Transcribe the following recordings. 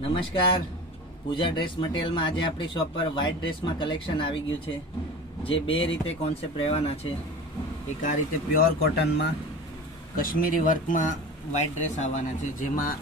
નમસ્કાર, પૂજા ડ્રેસ મટીરિયલમાં આજે આપણી શોપ પર વ્હાઇટ ડ્રેસમાં કલેક્શન આવી ગયું છે, જે બે રીતે કોન્સેપ્ટ રહેવાના છે. એક આ રીતે પ્યોર કોટનમાં કાશ્મીરી વર્કમાં વ્હાઇટ ડ્રેસ આવવાના છે, જેમાં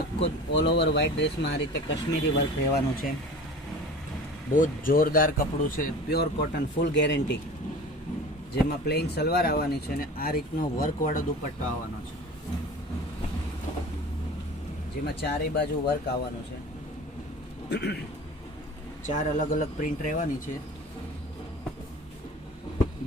આખો ઓલ ઓવર વ્હાઇટ ડ્રેસમાં આ રીતે કાશ્મીરી વર્ક રહેવાનું છે. બહુ જ જોરદાર કપડું છે, પ્યોર કોટન, ફૂલ ગેરંટી. જેમાં પ્લેન સલવાર આવવાની છે અને આ રીતનો વર્કવાળો દુપટ્ટો આવવાનો છે, જેમાં ચારેય બાજુ વર્ક આવવાનું છે. ચાર અલગ અલગ પ્રિન્ટ રહેવાની છે.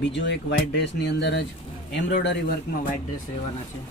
બીજું એક વ્હાઇટ ડ્રેસની અંદર જ એમ્બ્રોઇડરી વર્કમાં વ્હાઇટ ડ્રેસ રહેવાના છે,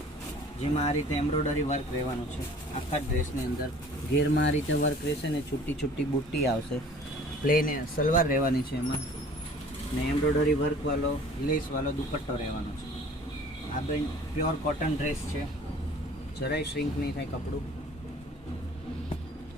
જેમાં આ રીતે એમ્બ્રોઇડરી વર્ક રહેવાનું છે. આખા ડ્રેસની અંદર ઘેરમાં આ રીતે વર્ક રહેશે ને છૂટી છૂટી બુટ્ટી આવશે. પ્લેન સલવાર રહેવાની છે એમાં, ને એમ્બ્રોઇડરી વર્કવાળો લેસવાળો દુપટ્ટો રહેવાનો છે. આ બેન પ્યોર કોટન ડ્રેસ છે, જરાય શ્રિંક નહીં થાય કપડું.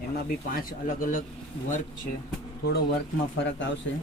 એમાં બી 5 અલગ અલગ વર્ક છે, થોડો વર્કમાં ફરક આવશે.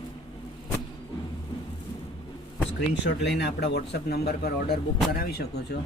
સ્ક્રીનશોટ લઈને આપણા વોટ્સઅપ નંબર પર ઓર્ડર બુક કરાવી શકો છો.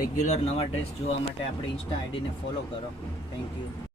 રેગ્યુલર નવા ડ્રેસ જોવા માટે આપણી ઇન્સ્ટા આઈડીને ફોલો કરો. Thank you.